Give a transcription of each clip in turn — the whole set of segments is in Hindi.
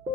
Hello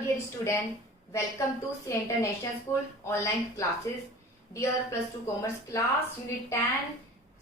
dear student, welcome to C International School online classes. Dear plus 2 commerce class unit 10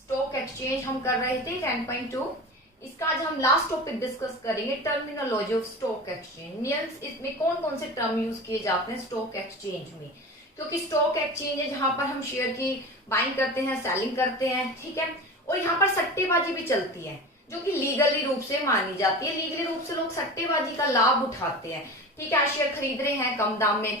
stock exchange हम कर रहे थे 10.2. इसका आज हम लास्ट टॉपिक डिस्कस करेंगे, terminology of stock exchange. Means इसमें कौन कौन से टर्म यूज किए जाते हैं स्टॉक एक्सचेंज में, क्योंकि स्टॉक एक्सचेंज है जहां पर हम शेयर की बाइंग करते हैं, सेलिंग करते हैं, ठीक है. और यहाँ पर सट्टेबाजी भी चलती है जो कि लीगली रूप से मानी जाती है. लीगली रूप से लोग सट्टेबाजी का लाभ उठाते हैं, ठीक है. शेयर खरीद रहे हैं कम दाम में,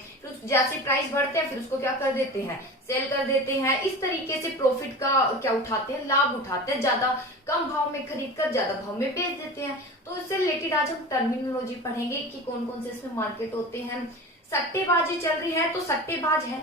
फिर जैसे प्राइस बढ़ते हैं फिर उसको क्या कर देते हैं, सेल कर देते हैं. इस तरीके से प्रॉफिट का क्या उठाते हैं, लाभ उठाते हैं. ज्यादा कम भाव में खरीद कर ज्यादा भाव में बेच देते हैं. तो इससे रिलेटेड आज हम टर्मिनोलॉजी पढ़ेंगे कि कौन कौन से इसमें मार्केट होते हैं. सट्टेबाजी चल रही है तो सट्टेबाज है.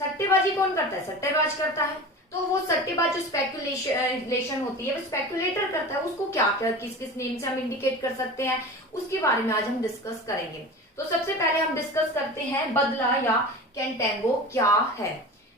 सट्टेबाजी कौन करता है, सट्टेबाज करता है. तो वो सट्टेबाज जो स्पेकुलेशन होती है वो स्पेकुलेटर करता है. उसको क्या क्या किस किस नेम से हम इंडिकेट कर सकते हैं उसके बारे में आज हम डिस्कस करेंगे. तो सबसे पहले हम डिस्कस करते हैं बदला या कंटेंगो क्या है.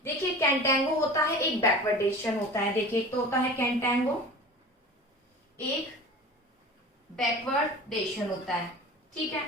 देखिए कंटेंगो होता है एक बैकवर्डेशन होता है. देखिए एक तो होता है कंटेंगो, एक बैकवर्डेशन होता है, ठीक है.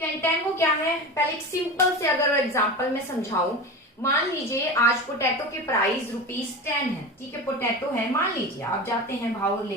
कंटेंगो क्या है, पहले एक सिंपल से अगर एग्जांपल में समझाऊं. मान लीजिए आज पोटैटो के प्राइस ₹10 है, ठीक है. पोटैटो है, मान लीजिए आप जाते हैं भाव ले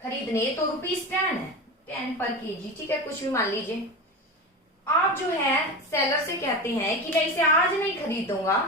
खरीदने तो ₹10 है, 10 पर केजी, ठीक है. कुछ भी मान लीजिए. आप जो है सेलर से कहते हैं कि मैं इसे आज नहीं खरीदूंगा,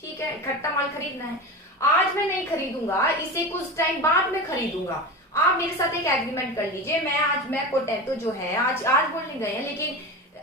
ठीक है. इकट्ठा माल खरीदना है, आज मैं नहीं खरीदूंगा, इसे कुछ टाइम बाद में खरीदूंगा. आप मेरे साथ एक एग्रीमेंट कर लीजिए. मैं पोटैटो जो है आज बोलने गए हैं लेकिन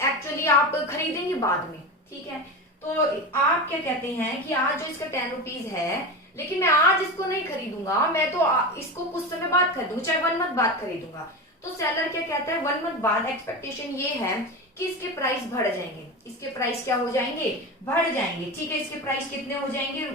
एक्चुअली आप खरीदेंगे बाद में, ठीक है. तो आप क्या कहते हैं कि आज जो इसका ₹10 है लेकिन मैं आज इसको नहीं खरीदूंगा, मैं तो इसको कुछ समय बाद खरीदूंगा, चाहे 1 मंथ बाद खरीदूंगा. तो सेलर क्या कहता है 1 मंथ बाद एक्सपेक्टेशन ये है कि इसके प्राइस बढ़ जाएंगे. इसके प्राइस क्या हो जाएंगे, बढ़ जाएंगे, ठीक है. इसके प्राइस कितने हो जाएंगे,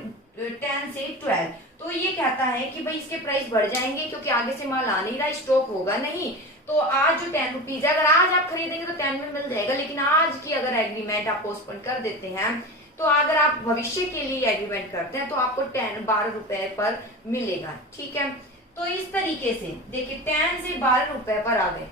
10 से 12. तो ये कहता है कि भाई इसके प्राइस बढ़ जाएंगे क्योंकि आगे से माल आ नहीं रहा, स्टॉक होगा नहीं. तो आज जो ₹10 है अगर आज आप खरीदेंगे तो 10 में मिल जाएगा, लेकिन आज की अगर एग्रीमेंट आप पोस्टपोन कर देते हैं तो अगर आप भविष्य के लिए एग्रीमेंट करते हैं तो आपको ₹12 पर मिलेगा, ठीक है. तो इस तरीके से देखिए 10 से ₹12 पर आ गए,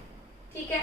ठीक है.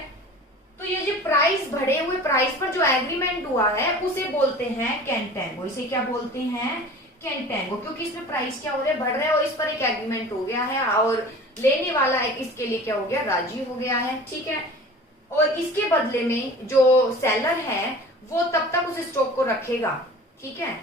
तो ये जो प्राइस बढ़े हुए प्राइस पर जो एग्रीमेंट हुआ है उसे बोलते हैं कंटेंगो. इसे क्या बोलते हैं, कंटेंगो, क्योंकि इसमें प्राइस क्या हो रहा है, बढ़ रहा है और इस पर एक एग्रीमेंट हो गया है और लेने वाला इसके लिए क्या हो गया, राजी हो गया है, ठीक है. और इसके बदले में जो सेलर है वो तब तक उस स्टॉक को रखेगा, ठीक है.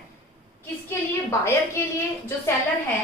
किसके लिए, बायर के लिए. जो सेलर है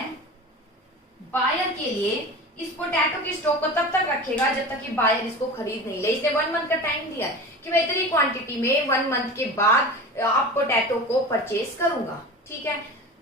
बायर के लिए इस पोटैटो के स्टॉक को तब तक रखेगा जब तक कि बायर इसको खरीद नहीं ले. इसने 1 मंथ का टाइम दिया है कि मैं इतनी क्वांटिटी में 1 मंथ के बाद आप पोटैटो को परचेज करूंगा, ठीक है.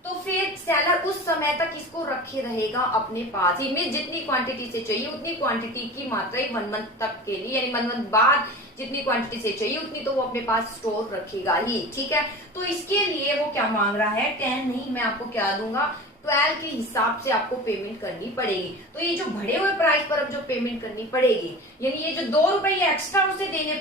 तो फिर सेलर उस समय तक इसको रखे रहेगा अपने पास ही में. जितनी क्वांटिटी से चाहिए उतनी क्वांटिटी की मात्रा 1 मंथ तक के लिए, यानी 1 मंथ बाद जितनी क्वांटिटी से चाहिए उतनी तो वो अपने पास स्टोर रखेगा ही, ठीक है. तो इसके लिए वो क्या मांग रहा है, 10 नहीं, मैं आपको क्या दूंगा, 12 के हिसाब से आपको पेमेंट करनी पड़ेगी. तो ये जो बढ़े हुए प्राइस पर अब जो पेमेंट करनी पड़ेगी, यानी ये जो ₹2 एक्स्ट्रा उसे देने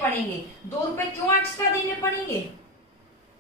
पड़ेंगे. ₹2 क्यों एक्स्ट्रा देने पड़ेंगे,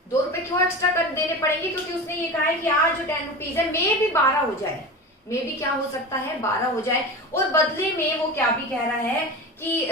₹2 क्यों एक्स्ट्रा कर देने पड़ेंगे, क्योंकि उसने ये कहा है कि आज जो ₹10 है मे भी 12 हो जाए, मे भी क्या हो सकता है, 12 हो जाए. और बदले में वो क्या भी कह रहा है कि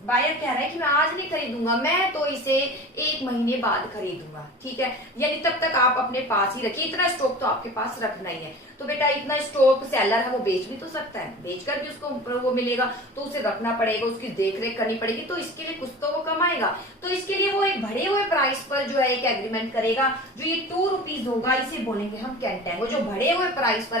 बायर कह रहा है कि मैं आज नहीं खरीदूंगा, मैं तो इसे 1 महीने बाद खरीदूंगा, ठीक है. यानी तब तक आप अपने पास ही रखिए, इतना स्टॉक तो आपके पास रखना ही है. तो बेटा इतना स्टॉक सेलर है वो बेच भी तो सकता है, बेचकर भी उसको वो मिलेगा, तो उसे रखना पड़ेगा, उसकी देखरेख करनी पड़ेगी, तो इसके लिए कुछ तो वो कमाएगा. तो इसके लिए वो एक बढ़े हुए प्राइस पर जो है एक एग्रीमेंट करेगा. जो ये ₹2 होगा इसे बोलेंगे हम कंटेंगो. जो बढ़े हुए प्राइस पर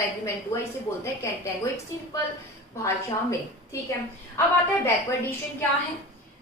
एग्रीमेंट हुआ इसे बोलते हैं कंटेंगो, एक सिंपल भाषा में, ठीक है. अब आता है बैकवर्डेशन. क्या है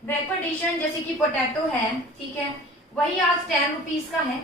बैकवर्डेशन, जैसे कि पोटैटो है, ठीक है, वही आज ₹10 का है,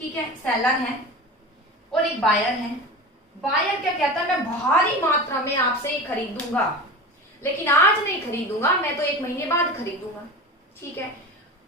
ठीक है. सेलर है और एक बायर है. बायर क्या कहता है, मैं भारी मात्रा में आपसे खरीदूंगा लेकिन आज नहीं खरीदूंगा, मैं तो 1 महीने बाद खरीदूंगा, ठीक है.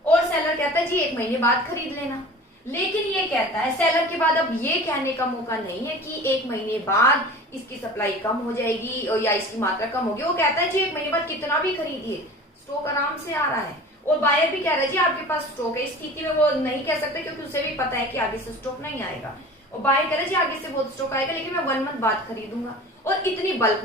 और सेलर कहता है जी 1 महीने बाद खरीद लेना. लेकिन ये कहता है सेलर के बाद अब ये कहने का मौका नहीं है कि 1 महीने बाद इसकी सप्लाई कम हो जाएगी या इसकी मात्रा कम होगी. वो कहता है जी 1 महीने बाद कितना भी खरीदिए, स्टॉक आराम से आ रहा है. और बायर भी कह रहा है जी आपके पास स्टॉक है। इस स्थिति में वो नहीं कह सकते क्योंकि उसे भी पता है कि आगे से स्टॉक नहीं आएगा। और बायर कह रहा है जी आगे से बहुत स्टॉक आएगा लेकिन मैं 1 मंथ बाद खरीदूंगा और इतनी बल्क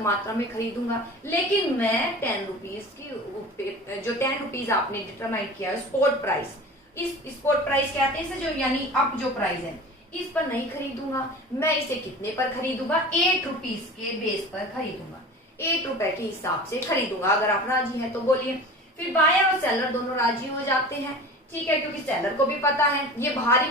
मात्रा में खरीदूंगा, लेकिन मैं 10 रुपीज की जो 10 रुपीज आपने डिटरमाइन किया है स्पॉट प्राइस, इस स्पॉट प्राइस कहते हैं इसे, जो यानी अब जो प्राइस है इस पर नहीं खरीदूंगा। मैं इसे कितने पर खरीदूंगा? 8 रुपीज के बेस पर खरीदूंगा, 8 रुपए के हिसाब से खरीदूंगा। अगर आप राजी हैं तो बोलिए। फिर बायर और सेलर दोनों राजी हो जाते हैं, ठीक है, क्योंकि सेलर को भी पता है ये भारी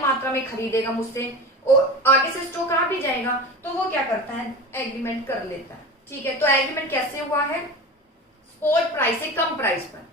मात्रा में खरीदेगा मुझसे और आगे से स्टॉक आ भी जाएगा, तो वो क्या करता है? एग्रीमेंट कर लेता है, ठीक है। तो एग्रीमेंट कैसे हुआ है? स्पॉट प्राइस से कम प्राइस पर,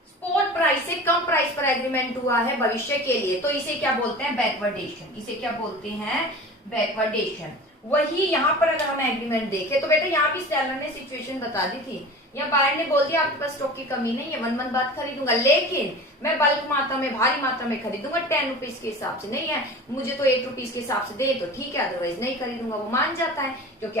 स्पॉट प्राइस से कम प्राइस पर एग्रीमेंट हुआ है भविष्य के लिए, तो इसे क्या बोलते हैं? बैकवर्डेशन। इसे क्या बोलते हैं? बैकवर्डेशन। वही यहाँ पर अगर हम एग्रीमेंट देखें तो बेटा यहाँ भी सेलर ने सिचुएशन बता दी थी, या बायर ने बोल दिया आपके पास स्टॉक की कमी नहीं है, 1 मंथ बाद खरीदूंगा, लेकिन मैं बल्क मात्रा में भारी मात्रा में खरीदूंगा, 10 रुपीज के हिसाब से नहीं है, मुझे तो 8 रुपीज के हिसाब से दे तो ठीक है, अदरवाइज नहीं खरीदूंगा। वो मान जाता है क्योंकि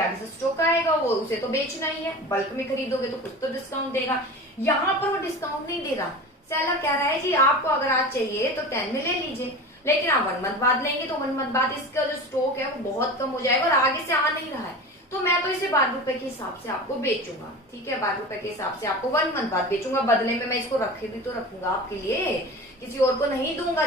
आगे से स्टॉक आएगा, वो उसे तो बेचना ही है, बल्क में खरीदोगे तो कुछ तो डिस्काउंट देगा। यहाँ पर वो डिस्काउंट नहीं दे रहा, सेलर कह रहा है जी आपको अगर आज चाहिए तो 10 में ले लीजिए, लेकिन आप 1 मंथ बाद लेंगे तो 1 मंथ बाद इसका जो स्टॉक है वो बहुत कम हो जाएगा और आगे से आ नहीं रहा है, तो मैं तो इसे 12 रुपए के हिसाब से आपको बेचूंगा, ठीक है, 12 रुपए के हिसाब से आपको 1 मंथ बाद बेचूंगा, बदले में मैं इसको रखे भी तो रखूंगा आपके लिए, किसी और को नहीं दूंगा,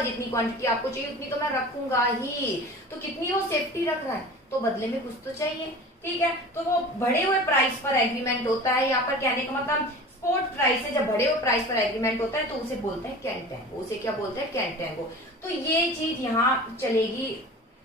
जितनी क्वांटिटी आपको चाहिए उतनी तो मैं रखूंगा ही। तो कितनी वो सेफ्टी रख रहा है, तो बदले में कुछ तो चाहिए, ठीक है। तो वो बढ़े हुए प्राइस पर एग्रीमेंट होता है, यहाँ पर कहने का मतलब स्पॉट प्राइस से जब बढ़े हुए प्राइस पर एग्रीमेंट होता है तो उसे बोलते हैं कैंटेंगो। उसे क्या बोलते हैं? कैंटेंगो। तो ये चीज यहाँ चलेगी,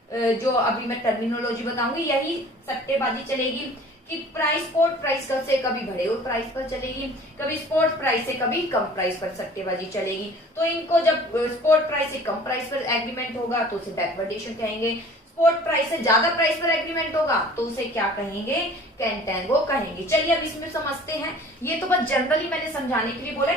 जो अभी मैं टर्मिनोलॉजी बताऊंगी यही सट्टेबाजी चलेगी कि प्राइस स्पॉट प्राइस से कभी बढ़े हुए प्राइस पर चलेगी, कभी स्पॉट प्राइस से कभी कम प्राइस पर सट्टेबाजी चलेगी। तो इनको जब स्पॉट प्राइस से कम प्राइस पर एग्रीमेंट होगा तो उसे बैकवर्डेशन कहेंगे, स्पॉट प्राइस से ज्यादा प्राइस पर एग्रीमेंट होगा तो उसे क्या कहेंगे? कैंटेंगो कहेंगे। चलिए अब इसमें समझते हैं, ये तो बस जनरली मैंने समझाने के लिए बोला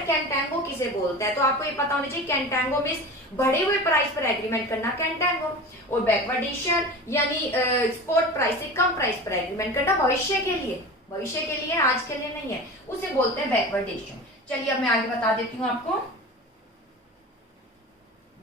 कैंटेंगो किसे बोलता है, तो आपको ये पता होना चाहिए कैंटेंगो में बढ़े हुए प्राइस पर एग्रीमेंट करना कैंटेंगो, और बैकवर्डेशन यानी स्पॉट प्राइस से कम प्राइस पर एग्रीमेंट करना भविष्य के लिए, भविष्य के लिए, आज के लिए नहीं है, उसे बोलते हैं बैकवर्डेशन। चलिए अब मैं आगे बता देती हूँ आपको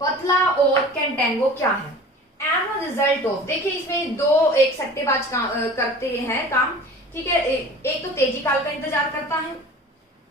बदला और कैंटेंगो क्या है। एज अ रिजल्ट ऑफ, देखिए इसमें दो एक सट्टेबाज करते हैं काम, ठीक है, एक तो तेजी काल का इंतजार करता है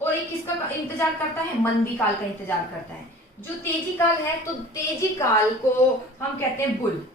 और एक किसका इंतजार करता है? मंदी काल का इंतजार करता है। जो तेजी काल है तो तेजी काल को हम कहते हैं बुल,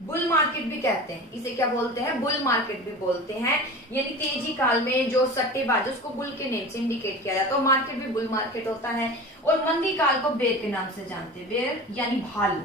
बुल मार्केट भी कहते हैं, इसे क्या बोलते हैं? बुल मार्केट भी बोलते हैं। यानी तेजी काल में जो सट्टेबाज उसको बुल के नेम से इंडिकेट किया जाता है, तो मार्केट भी बुल मार्केट होता है। और मंदी काल को बेर के नाम से जानते हैं, बेर यानी भालू,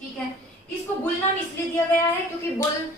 ठीक है। इसको बुल नाम इसलिए दिया गया है क्योंकि बुल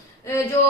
जो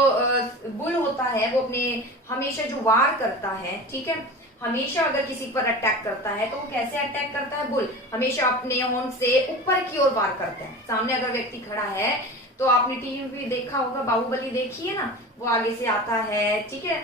बुल होता है वो अपने हमेशा जो वार करता है, ठीक है, हमेशा अगर किसी पर अटैक करता है तो वो कैसे अटैक करता है? बुल हमेशा अपने होंठ से ऊपर की ओर वार करता है। सामने अगर व्यक्ति खड़ा है तो आपने टीवी भी देखा होगा, बाहुबली देखी है ना, वो आगे से आता है, ठीक है,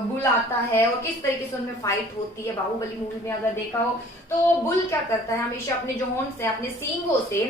बुल आता है और किस तरीके से उनमें फाइट होती है, बाहुबली मूवी में अगर देखा हो, तो बुल क्या करता है? हमेशा अपने जो होंठ से, अपने सींगों से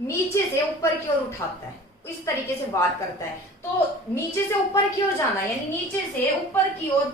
नीचे से ऊपर की ओर उठाता है, इस तरीके से वार करता है। तो नीचे से ऊपर की ओर जाना यानी नीचे से ऊपर की ओर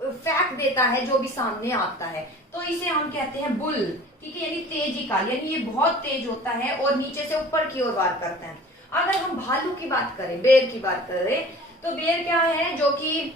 फेंक देता है जो भी सामने आता है, तो इसे हम कहते हैं बुल, ठीक है, यानी तेजी काल, यानी ये बहुत तेज होता है और नीचे से ऊपर की ओर वार करता है। अगर हम भालू की बात करें, बेर की बात करें, तो बेर क्या है? जो कि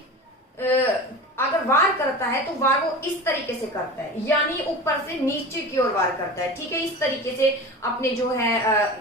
अगर वार करता है तो वार वो इस तरीके से करता है, यानी ऊपर से नीचे की ओर वार करता है, ठीक है, इस तरीके से अपने जो है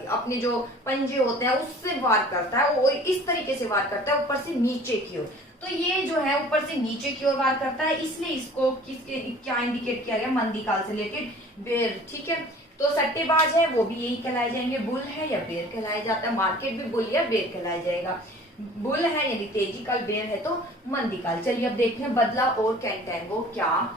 अपने जो पंजे होते हैं उससे वार करता है, वो इस तरीके से वार करता है ऊपर से नीचे की ओर। तो ये जो है ऊपर से नीचे की ओर वार करता है, इसलिए इसको किसके क्या इंडिकेट किया गया? मंदी काल से रिलेटेड बेर, ठीक है। तो सट्टेबाज है वो भी यही कहलाए जाएंगे, बुल है या बेर कहलाया जाता है, मार्केट भी बुल या बेर कहलाया जाएगा। बुल है यानी तेजी काल, बेर है तो मंदी काल। चलिए अब देखते हैं बदला और कैंटेंगो क्या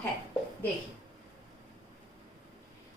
है। देखिए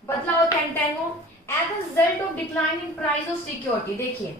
बदला और contango as a result of decline in price of security. देखिए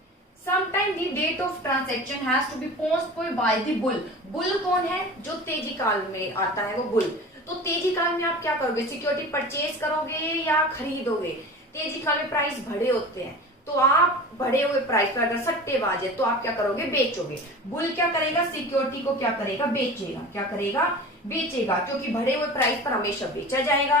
sometime the date of transaction has to be postponed by the bull. Bull कौन है? जो तेजी काल में आता है वो बुल। तो तेजी काल में आप क्या करोगे? सिक्योरिटी परचेज करोगे या खरीदोगे? तेजी काल में प्राइस बढ़े होते हैं तो आप बढ़े हुए प्राइस पर अगर सट्टेबाज है तो आप क्या करोगे, बेचोगे। बुल क्या करेगा, सिक्योरिटी को क्या करेगा, बेचेगा। क्या करेगा, बेचेगा, क्योंकि बढ़े हुए प्राइस पर हमेशा बेचा जाएगा।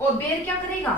और बेर क्या करेगा,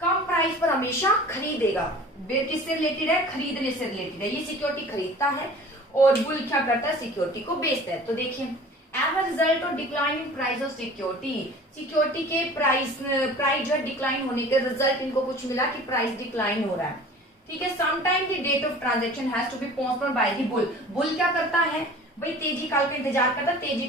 कम प्राइस पर हमेशा खरीदेगा। बेर किससे रिलेटेड है, खरीदने से रिलेटेड है। ये सिक्योरिटी खरीदता है और बुल क्या करता है, सिक्योरिटी को बेचता है। तो देखिए, as a result of decline in price of security, security के प्राइस जो है डिक्लाइन होने के रिजल्ट इनको कुछ मिला कि प्राइस डिक्लाइन हो रहा है। ठीक है, sometime the date of transaction has to be postponed by the bull. Bull क्या करता है भाई, तेजी काल का इंतजार करता है, तेजी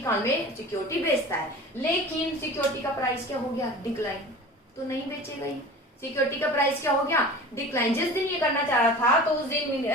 काल में सिक्योरिटी बेचता है। लेकिन सिक्योरिटी का प्राइस क्या हो गया, डिक्लाइन, तो नहीं बेचेगा ही। सिक्योरिटी का प्राइस क्या हो गया, डिक्लाइन। जिस दिन ये करना चाह रहा था तो उस दिन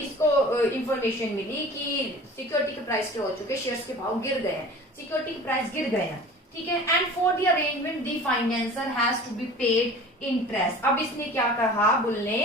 इसको इंफॉर्मेशन मिली कि सिक्योरिटी के प्राइस क्या हो चुके, शेयर्स के भाव गिर गए हैं, सिक्योरिटी के प्राइस गिर गए हैं। ठीक है, and for the arrangement the financer has to be paid interest. अब इसने क्या कहा, बुल ने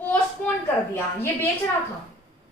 पोस्टपोन कर दिया। ये बेच रहा था,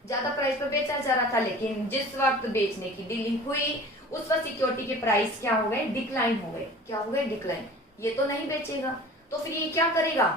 ज्यादा प्राइस पर बेचा जा रहा था, लेकिन जिस वक्त बेचने की डीलिंग हुई उस वक्त सिक्योरिटी के प्राइस क्या हो गए, डिक्लाइन हो गए। क्या हो गए, डिक्लाइन। ये तो नहीं बेचेगा, तो फिर ये क्या करेगा,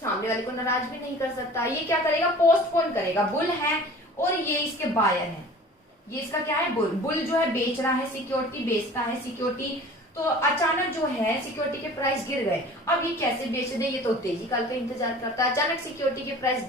सामने वाले को नाराज भी नहीं कर सकता। ये क्या करेगा, पोस्टपोन करेगा। बुल है और ये इसके बायर है। ये इसका क्या है, बुल। बुल जो है बेच रहा है, सिक्योरिटी बेचता है, सिक्योरिटी। तो अचानक जो है सिक्योरिटी के प्राइस गिर गए। अब ये कैसे बेच दे, ये तो तेजी काल का इंतजार करता है। अचानक सिक्योरिटी के प्राइस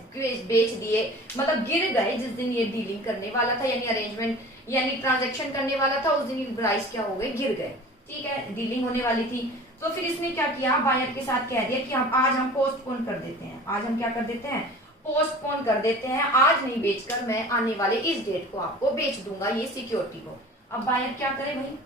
बेच दिए, मतलब गिर गए। जिस दिन ये डीलिंग करने वाला था, यानी अरेंजमेंट यानी ट्रांजेक्शन करने वाला था, उस दिन प्राइस क्या हो गए, गिर गए। ठीक है, डीलिंग होने वाली थी। तो फिर इसने क्या किया, बायर के साथ कह दिया कि आज हम पोस्टपोन कर देते हैं। आज हम क्या कर देते हैं, पोस्टपोन कर देते हैं। आज नहीं बेचकर मैं आने वाले इस डेट को आपको बेच दूंगा, ये सिक्योरिटी को। अब बायर क्या करे भाई,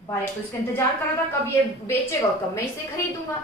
बायर तो इसका इंतजार कर रहा था कब ये बेचेगा और कब मैं इसे खरीदूंगा।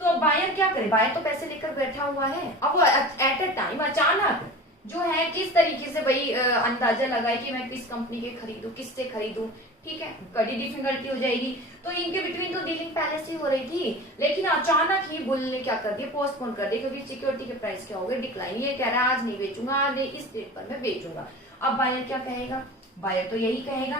तो बायर क्या करे, बायर तो पैसे लेकर बैठा हुआ है। अब वो एट अ टाइम अचानक जो है किस तरीके से भाई अंदाजा लगाए कि मैं किस कंपनी के खरीदूं, किससे खरीदूं। ठीक है, बड़ी डिफिकल्टी हो जाएगी। तो इनके बिटवीन तो डीलिंग पहले से हो रही थी, लेकिन अचानक ही बुल ने क्या कर दिया, पोस्टपोन कर दिया, क्योंकि सिक्योरिटी के प्राइस क्या हो गए, डिक्लाइन। ये कह रहा है आज नहीं बेचूंगा, आज नहीं, इस डेट पर मैं बेचूंगा। अब बायर क्या कहेगा, बायर तो यही कहेगा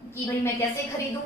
कि भाई मैं कैसे खरीदूं,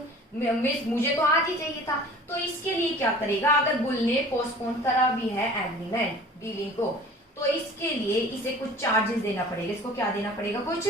मुझे तो आज ही चाहिए था। तो इसके लिए क्या करेगा, अगर बुल ने पोस्टपोन करा भी है एग्रीमेंट, डीलिंग को, तो इसके लिए इसे कुछ चार्जेस देना पड़ेगा। इसको क्या देना पड़ेगा, कुछ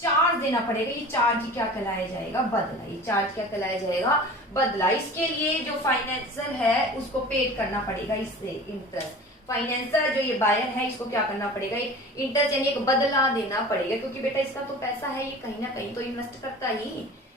चार्ज देना पड़ेगा। ये चार्ज क्या कहलाया जाएगा, बदला। ये चार्ज क्या कहलाया जाएगा, बदला। इसके लिए जो फाइनेंसर है उसको पेड करना पड़ेगा, इससे इंटरेस्ट। फाइनेंसर जो ये बायर है इसको क्या करना पड़ेगा, इंटरेस्ट यानी एक बदला देना पड़ेगा, क्योंकि बेटा इसका तो पैसा है, ये कहीं ना कहीं तो इन्वेस्ट करता ही,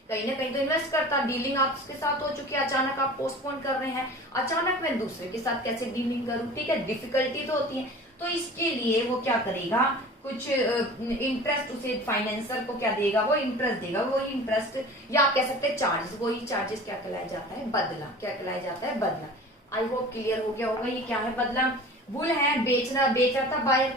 कहीं ना कहीं तो इन्वेस्ट करता। डीलिंग आपके साथ हो चुकी है, अचानक आप पोस्टपोन कर रहे हैं, अचानक मैं दूसरे के साथ कैसे डीलिंग करूं। ठीक है, डिफिकल्टी तो होती है। तो इसके लिए वो क्या करेगा, कुछ इंटरेस्ट उसे फाइनेंसर को क्या देगा, वो इंटरेस्ट देगा। वो इंटरेस्ट या आप कह सकते हैं चार्जेस, वही चार्जेस क्या कहलाया जाता है, बदला। क्या कहलाया जाता है, बदला। आई होप क्लियर हो गया होगा ये क्या है, बदला। बुल है, बेचा था बायर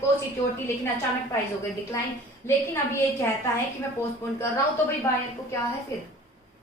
को सिक्योरिटी, लेकिन अचानक प्राइस हो गए डिक्लाइन। लेकिन अब ये कहता है कि मैं पोस्टपोन कर रहा हूं, तो भाई बायर को क्या है, फिर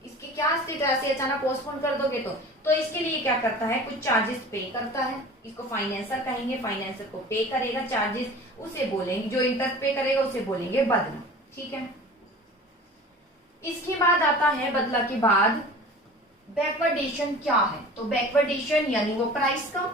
इसकी क्या स्थिति, ऐसे अचानक पोस्टपोन कर दोगे तो इसके लिए क्या करता है, कुछ चार्जेस पे करता है। इसको फाइनेंसर कहेंगे, फाइनेंसर को पे करेगा चार्जेस, उसे बोलेंगे, जो इंटरेस्ट पे करेगा उसे बोलेंगे बदला। ठीक है, इसके बाद आता है, बदला के बाद बैकवर्डेशन क्या है। तो बैकवर्डेशन यानी वो प्राइस का।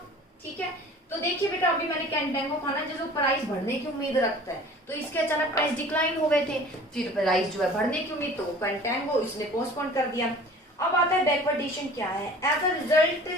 ठीक है, तो देखिए बेटा, अभी मैंने कैंटेंगो खाना जो प्राइस बढ़ने की उम्मीद रखता है, तो इसके अचानक प्राइस डिक्लाइन हो गए थे, फिर प्राइस जो है बढ़ने की उम्मीद, तो कैंटेंगो इसने पोस्टपोन कर दिया। अब आता है बैकवर्डेशन क्या है, as a result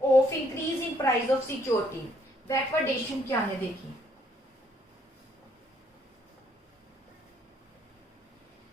of increase in price of security. Backwardation क्या है, देखिए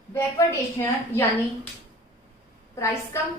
बैकवर्डेशन यानी प्राइस कम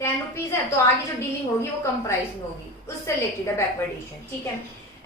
10 रुपीज है, तो आगे जो डीलिंग होगी वो कम प्राइस में होगी, उससे रिलेटेड है बैकवर्डेशन। ठीक है,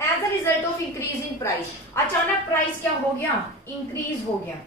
as a result of increase in price, अचानक प्राइस क्या हो गया, इंक्रीज हो गया,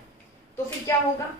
तो फिर क्या होगा,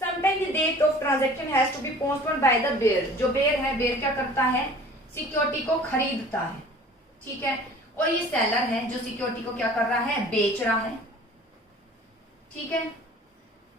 sometime the date of transaction has to be postponed by the bear. जो बेयर है, बेयर क्या करता है, सिक्योरिटी को खरीदता है। ठीक है, और ये सेलर है जो सिक्योरिटी को क्या कर रहा है, बेच रहा है। ठीक है,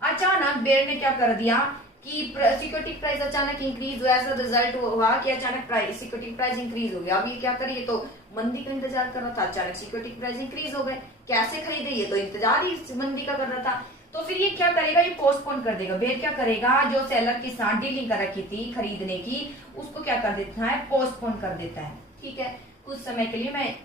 अचानक बेयर ने क्या कर दिया कि सिक्योरिटी प्राइस अचानक इंक्रीज हुआ, ऐसा रिजल्ट हुआ कि अचानक प्राइस सिक्योरिटी प्राइस इंक्रीज हो गया। अब ये क्या करिए, तो मंदी का इंतजार कर रहा था, अचानक सिक्योरिटी प्राइस इंक्रीज हो गए, कैसे खरीदे, ये तो इंतजार ही मंदी का कर रहा था। तो फिर ये क्या करेगा, ये पोस्टपोन कर देगा। बेयर क्या करेगा, जो सेलर के साथ डीलिंग कर रखी थी खरीदने की, उसको क्या कर देता है, पोस्टपोन कर देता है। ठीक है, कुछ समय के लिए मैं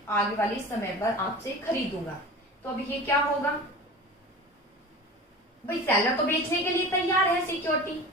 आगे वाले समय पर आपसे खरीदूंगा। तो अब ये क्या होगा भाई, सेलर तो बेचने के लिए तैयार है सिक्योरिटी,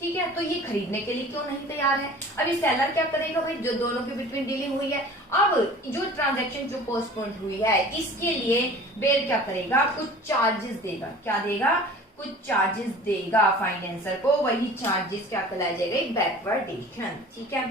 ठीक है, तो ये खरीदने के लिए क्यों नहीं तैयार है। अभी सेलर क्या करेगा भाई, जो दोनों के बीच में डीलिंग हुई है, अब जो ट्रांजैक्शन जो पोस्टपोन हुई है इसके लिए बेयर क्या करेगा, कुछ चार्जेस देगा। क्या देगा, कुछ चार्जेस देगा फाइनेंसर को, वही चार्जेस क्या कहलाया जाएगा, एक बैकवर्डेशन। ठीक है,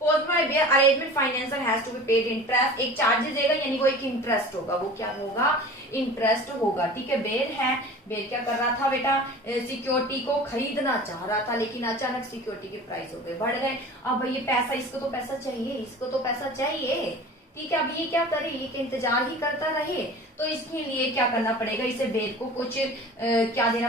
post by bear arrangement financer has to be paid interest, एक चार्जेस देगा यानी वो एक इंटरेस्ट होगा, वो क्या होगा, इंटरेस्ट होगा। ठीक है, बेयर है, बेयर क्या कर रहा था बेटा, सिक्योरिटी को खरीदना चाह रहा था, लेकिन अचानक सिक्योरिटी के प्राइस हो गए, बढ़ गए। अब ये पैसा, इसको तो पैसा चाहिए, इसको तो पैसा चाहिए। ठीक है, अब ये क्या करे, ये के इंतजार ही करता रहे, तो इसके लिए क्या करना पड़ेगा, इसे बेयर को कुछ क्या देना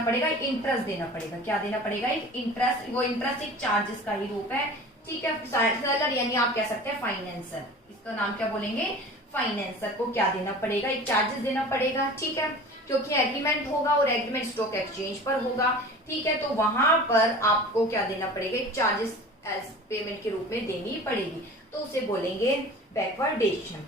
पड़ेगा, इंटरेस्ट देना पड़ेगा। क्या देना पड़ेगा, एक इंटरेस्ट, वो इंटरेस्ट एक चार्जेस का ही रूप है। ठीक है, सेलर यानी आप कह सकते हैं फाइनेंसर, इसका नाम क्या बोलेंगे, फाइनेंसर को क्या देना पड़ेगा, एक चार्जेस देना पड़ेगा। ठीक है, क्योंकि एग्रीमेंट होगा और एग्रीमेंट स्टॉक एक्सचेंज पर होगा। ठीक है, तो वहां पर आपको क्या देना पड़ेगा, एक चार्जेस एज पेमेंट के रूप में देनी पड़ेगी, तो उसे बोलेंगे बैकवर्डेशन।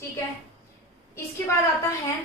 ठीक है, इसके बाद आता है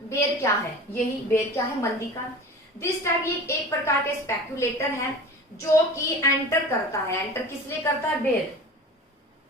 बेयर। क्या है, यही बेयर क्या है, मंदी का। दिस टाइप ये एक प्रकार का स्पेक्युलेटर है जो कि एंटर करता है, एंटर किस लिए करता है, बेयर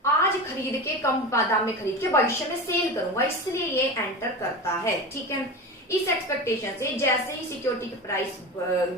आज खरीद के कम दाम में खरीद के भविष्य में सेल करूंगा, इसलिए ये एंटर करता है। ठीक है, इस एक्सपेक्टेशन से जैसे ही सिक्योरिटी के प्राइस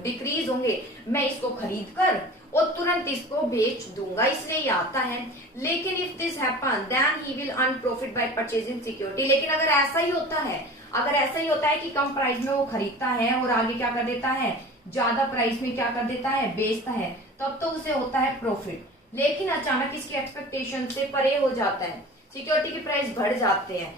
डिक्रीज होंगे, मैं इसको खरीद कर और तुरंत इसको बेच दूंगा, इसलिए ये आता है। लेकिन if this happen then he will earn profit by purchasing security, लेकिन अगर ऐसा ही होता है, अगर ऐसा ही होता है कि कम प्राइस में वो खरीदता है और आगे क्या कर देता है, ज्यादा प्राइस में क्या कर देता है, बेचता है, तब तो उसे होता है प्रॉफिट। लेकिन अचानक इसकी एक्सपेक्टेशन से परे हो जाता है, सिक्योरिटी के प्राइस बढ़ जाते हैं,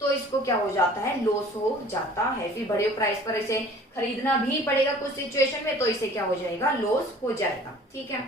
तो इसको क्या हो जाता है, लॉस हो जाता है। फिर बड़े प्राइस पर इसे खरीदना भी पड़ेगा कुछ सिचुएशन में, तो इसे क्या हो जाएगा, लॉस हो जाएगा। ठीक है,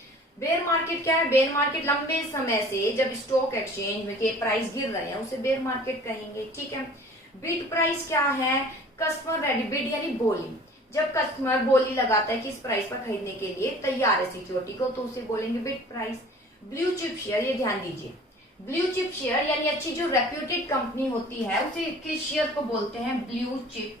बेयर मार्केट क्या है, बेयर मार्केट लंबे समय से जब स्टॉक एक्सचेंज में के प्राइस गिर रहे हैं उसे बेयर मार्केट कहेंगे। ठीक है, बिड प्राइस क्या है, कस्टमर रेडी, बिड यानी बोली, जब कस्टमर बोली लगाता है कि इस प्राइस पर खरीदने के लिए तैयार है सिक्योरिटी को, तो उसे बोलेंगे bid price. Blue chip share, ये ध्यान दीजिए, ब्लू चिप शेयर यानी अच्छी जो रेप्यूटेड कंपनी होती है उसे के शेयर को बोलते हैं ब्लू चिप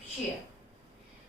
शेयर।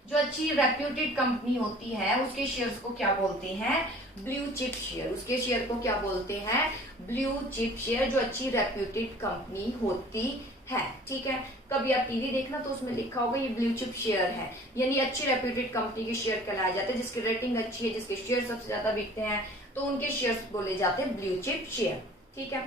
जो अच्छी रेप्यूटेड कंपनी होती है उसके शेयर्स को क्या बोलते हैं, ब्लू चिप शेयर। उसके शेयर को क्या बोलते हैं, ब्लू चिप शेयर, जो अच्छी रेप्यूटेड कंपनी होती है। ठीक है, कभी आप टीवी देखना तो उसमें लिखा होगा ये ब्लू चिप शेयर है, यानी अच्छी रेप्यूटेड कंपनी के शेयर कहलाए जाते हैं, जिसकी रेटिंग अच्छी है, जिसके शेयर सबसे ज्यादा बिकते हैं, तो उनके शेयर्स बोले जाते हैं ब्लू चिप शेयर। ठीक है,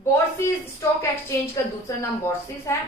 बोर्सेज, स्टॉक एक्सचेंज का दूसरा नाम बोर्सेज है।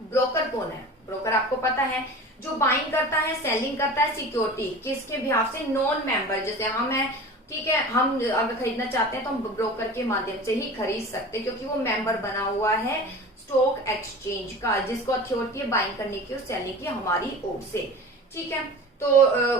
ब्रोकर कौन है, ब्रोकर आपको पता है, जो बाइंग करता है, सेलिंग करता है सिक्योरिटी, किसके बिहाफ से, नॉन मेंबर, जैसे हम है। ठीक है, हम अगर खरीदना चाहते हैं तो हम ब्रोकर के माध्यम से ही खरीद सकते हैं, क्योंकि वो मेंबर बना हुआ है स्टॉक एक्सचेंज का, जिसको अथॉरिटी है बाइंग करने की और सेलिंग की हमारी ओर से। ठीक है, तो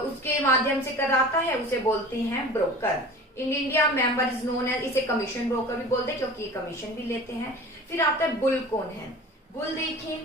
उसके माध्यम से कराता है, उसे बोलते हैं broker. In India member is known as, इसे कमीशन ब्रोकर भी बोलते हैं क्योंकि ये कमीशन भी लेते हैं। फिर आता है बुल कौन है, बुल देखिए,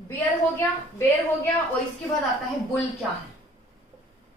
बेयर हो गया, बेयर हो गया, और इसके बाद आता है बुल क्या है।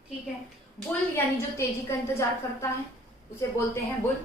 ठीक है, बुल यानी जो तेजी का इंतजार करता है उसे बोलते हैं बुल।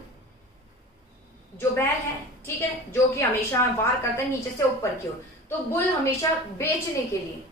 जो बैल है, ठीक है, जो कि हमेशा वार करता है नीचे से ऊपर की ओर, तो बुल हमेशा बेचने के लिए,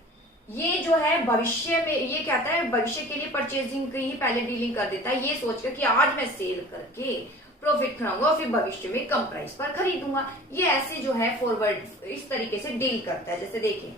ये जो है भविष्य में, ये कहता है भविष्य के लिए परचेजिंग की ही पहले डीलिंग कर देता है, ये सोचकर कि आज मैं सेल करके प्रॉफिट खाऊंगा, फिर भविष्य में कम प्राइस पर खरीदूंगा। ये ऐसे जो है फॉरवर्ड इस तरीके से डील करता है। जैसे देखिए,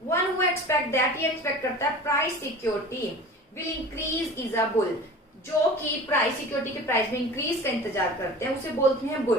वन हु एक्सपेक्ट दैट, ये एक्सपेक्ट करता है price security will increase is a bull, जो कि प्राइस सिक्योरिटी के प्राइस में इंक्रीज का इंतजार करते हैं उसे बोलते हैं bull.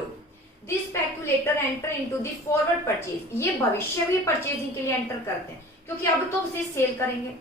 This speculator enter into the forward purchase, ये भविष्य में परचेजिंग के लिए एंटर करते हैं, क्योंकि अब तो उसे सेल करेंगे,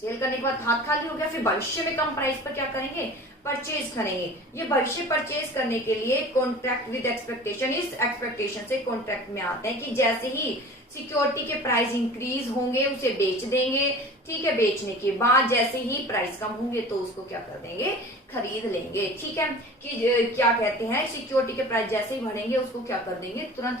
सेल करने के बाद हाथ खाली हो गया, फिर भविष्य में कम प्राइस पर क्या करेंगे, परचेज करेंगे। ये भविष्य परचेज करने के लिए कॉन्ट्रैक्ट विद एक्सपेक्टेशन, इस एक्सपेक्टेशन से कॉन्ट्रैक्ट में आते हैं कि जैसे ही सिक्योरिटी के प्राइस इंक्रीज होंगे उसे बेच देंगे। ठीक है, बेचने के बाद जैसे ही प्राइस कम होंगे तो उसको क्या कर देंगे, खरीद लेंगे। ठीक है, कि क्या कहते हैं, सिक्योरिटी के प्राइस जैसे ही बढ़ेंगे उसको क्या कर देंगे, तुरंत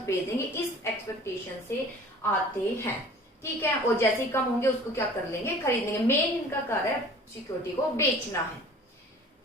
बेच देंगे, इस एक्सपेक्टेशन से आते हैं। ठीक है, और जैसे ही कम होंगे उसको क्या कर लेंगे, खरीद लेंगे। मेन इनका कार्य सिक्योरिटी को बेचना है।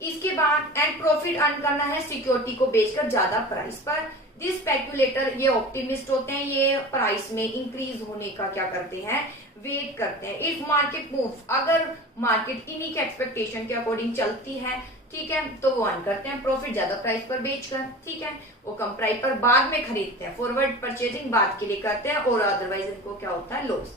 इसके बाद एंड प्रॉफिट अर्न करना है सिक्योरिटी को बेचकर ज्यादा प्राइस पर। दिस स्पेक्यूलेटर ये ऑप्टिमिस्ट होते हैं, ये प्राइस में इंक्रीज होने का क्या करते हैं, वेट करते हैं। इफ मार्केट मूव, अगर मार्केट इन्हीं के एक्सपेक्टेशन के अकॉर्डिंग चलती है, ठीक है, तो वो अर्न करते हैं प्रॉफिट ज्यादा प्राइस पर बेचकर, ठीक है। वो कम प्राइस पर बाद में खरीदते हैं, फॉरवर्ड परचेजिंग बाद के लिए करते हैं, और अदरवाइज इनको क्या होता है, लॉस।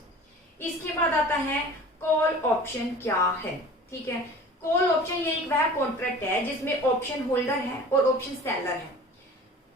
इसके बाद आता है कॉल ऑप्शन क्या है, ठीक है। कॉल ऑप्शन ये एक वह कॉन्ट्रैक्ट है जिसमें ऑप्शन होल्डर है और ऑप्शन सेलर है,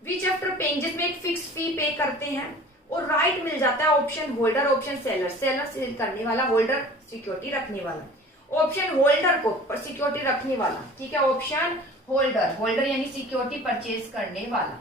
विच आफ्टर पेइंग, जिसमें एक फिक्स फी पे करते हैं और राइट मिल जाता है option holder option seller, seller sell करने वाला, होल्डर सिक्योरिटी रखने वाला, ऑप्शन होल्डर को सिक्योरिटी रखने वाला, ठीक है। ऑप्शन होल्डर, होल्डर यानी सिक्योरिटी परचेज करने वाला,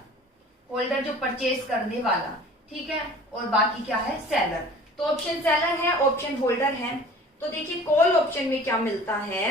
होल्डर जो परचेज करने वाला, ठीक है, और बाकी क्या है, सेलर। तो ऑप्शन सेलर है, ऑप्शन होल्डर है। तो देखिए कॉल ऑप्शन में क्या मिलता है,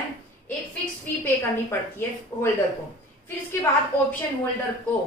एक फिक्स फी पे करनी पड़ती है होल्डर को, फिर इसके बाद ऑप्शन होल्डर को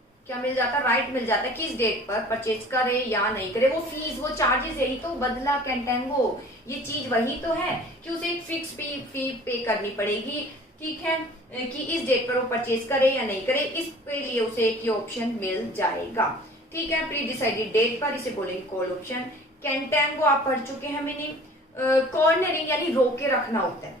क्या मिल जाता है, राइट मिल जाता है किस डेट पर परचेज करे या नहीं करे। वो फीस, वो चार्जेस यही तो बदला कंटेंगो, ये चीज वही तो है कि उसे एक फिक्स फी पे करनी पड़ेगी, ठीक है, कि इस डेट पर वो परचेज करे या नहीं करे, इसके लिए उसे एक ऑप्शन मिल जाएगा, ठीक है, प्री डिसाइडेड डेट पर। इसे बोलेंगे कॉल ऑप्शन। कंटेंगो आप पढ़ चुके हैं मीनिंग। कॉर्नरिंग यानी रोके रखना होता है,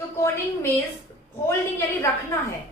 तो कॉर्निंग मीन्स होल्डिंग यानी रखना है,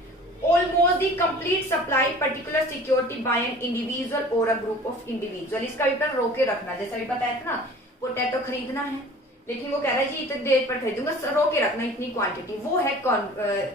almost the complete supply particular security bye an individual और अ ग्रुप ऑफ इंडिविजुअल। इसका भी पर रोके रखना, जैसा भी बताया था ना, पोटैटो खरीदना है लेकिन वो कह रहा है जी इतने देर पर खरीदूंगा, रोके रखना इतनी क्वांटिटी, वो है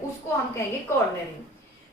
उसको हम कहेंगे कॉर्नरिंग।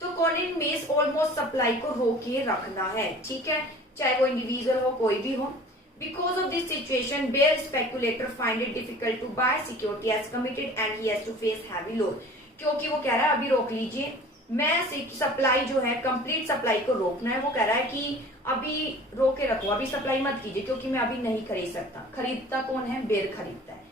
तो कॉर्नरिंग मीन्स ऑलमोस्ट सप्लाई को रोके रखना है, ठीक है, चाहे वो इंडिविजुअल हो कोई भी हो। Because of this situation, bear speculator find it difficult to buy security as committed and he has to face heavy loss। क्योंकि वो कह रहा है अभी रोक लीजिए, मैं सप्लाई जो है कंप्लीट सप्लाई को रोकना है, वो कह रहा है कि अभी रोके रखो, अभी सप्लाई मत कीजिए क्योंकि मैं अभी नहीं खरीद सकता। खरीदता कौन है, बेयर खरीदता है,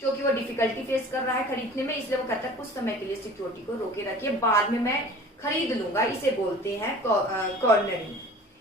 क्योंकि वो डिफिकल्टी फेस कर रहा है खरीदने में, इसलिए वो कहता है कुछ समय के लिए सिक्योरिटी को रोके रखिए, बाद में मैं खरीद लूंगा, इसे बोलते हैं कॉर्नरिंग।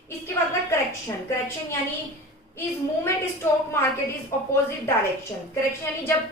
इसके बाद में करेक्शन, करेक्शन यानी is movement stock market is opposite direction. Correction यानी जब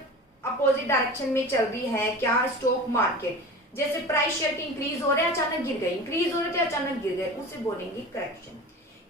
अपोजिट डायरेक्शन में चल रही है क्या, स्टॉक मार्केट, जैसे प्राइस शेयर इंक्रीज हो रहे हैं अचानक गिर गए, इंक्रीज हो रहे थे अचानक गिर गए, उसे बोलेंगे करेक्शन।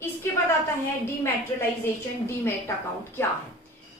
इसके बाद आता है डीमैटेरियलाइजेशन। डीमैट अकाउंट क्या है,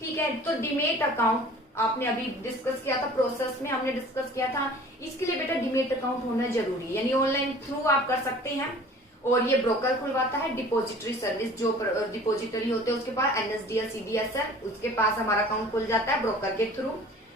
ठीक है, तो डीमैट अकाउंट आपने अभी डिस्कस किया था, प्रोसेस में हमने डिस्कस किया था। इसके लिए बेटा डीमैट अकाउंट होना जरूरी है, यानी ऑनलाइन थ्रू आप कर सकते हैं, और ये ब्रोकर खुलवाता है। डिपॉजिटरी सर्विस, जो डिपॉजिटरी होते हैं उसके पास एनएसडीएल सीडीएसएल, उसके पास हमारा अकाउंट खुल जाता है ब्रोकर के थ्रू,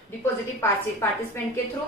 डिपॉजिटरी पार्टिसिपेंट के थ्रू।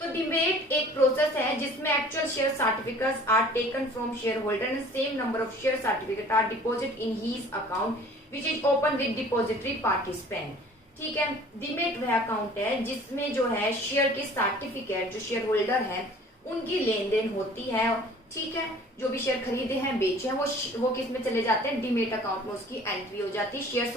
तो डीमैट एक प्रोसेस है जिसमें actual share certificates are taken from share holder and same number of share certificate are deposit in his account which is open with depository participant, ठीक है। डीमैट वह अकाउंट है जिसमें जो है शेयर के सर्टिफिकेट, जो शेयर होल्डर है उनकी लेन देन होती है, ठीक है, जो भी शेयर खरीदे हैं बेचे हैं वो किस में चले जाते हैं, डीमैट अकाउंट में उसकी एंट्री हो जाती है, शेयर्स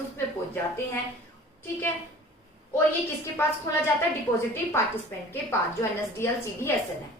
उसमें पहुंच जाते हैं, ठीक है। और ये किसके पास खोला जाता है, डिपॉजिटरी पार्टिसिपेंट के पास, जो एनएसडीएल सीडीएसएल है।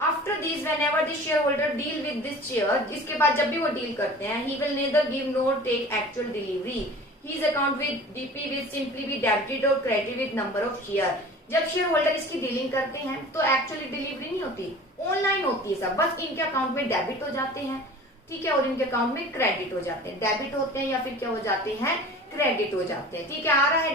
After this whenever the share holder deal with this share, इसके बाद जब भी वो डील करते हैं, he will neither give nor take actual delivery, his account with DP will simply be debited और credit with number of share. जब शेयर होल्डर इसकी डीलिंग करते हैं तो एक्चुअली डिलीवरी नहीं होती, ऑनलाइन होती है सब, बस इनके अकाउंट में डेबिट हो जाते हैं, ठीक है, और इनके अकाउंट में क्रेडिट हो जाते हैं, डेबिट होते हैं या फिर क्या हो जाते हैं, क्रेडिट हो जाते हैं, ठीक है, आ रहा है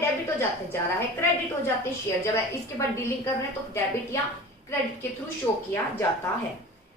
डेबिट हो जाते हैं, जा रहा है क्रेडिट हो जाते हैं शेयर। जब इसके बाद डीलिंग कर रहे हैं तो डेबिट या क्रेडिट के थ्रू शो किया जाता है।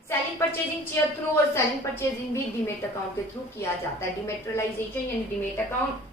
सेलिंग परचेजिंग शेयर थ्रू, और सेलिंग परचेजिंग भी डीमैट अकाउंट के थ्रू किया जाता है। डीमैटेरियलाइजेशन यानी डीमैट अकाउंट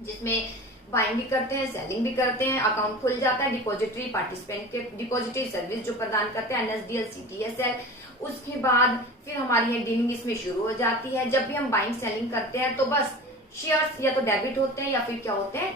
जिसमें बाइंग भी करते हैं, सेलिंग भी करते हैं, अकाउंट खुल जाता है डिपॉजिटरी पार्टिसिपेंट के, डिपॉजिटरी सर्विस जो प्रदान करते हैं एनएसडीएल सीडीएसएल। उसके बाद फिर हमारी है डीलिंग इसमें शुरू हो जाती है। जब भी हम बाइंग सेलिंग करते हैं तो बस शेयर्स या तो डेबिट होते हैं या फिर क्या होते हैं,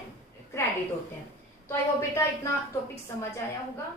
क्रेडिट होते हैं। तो आई होप बेटा इतना टॉपिक समझ आया होगा।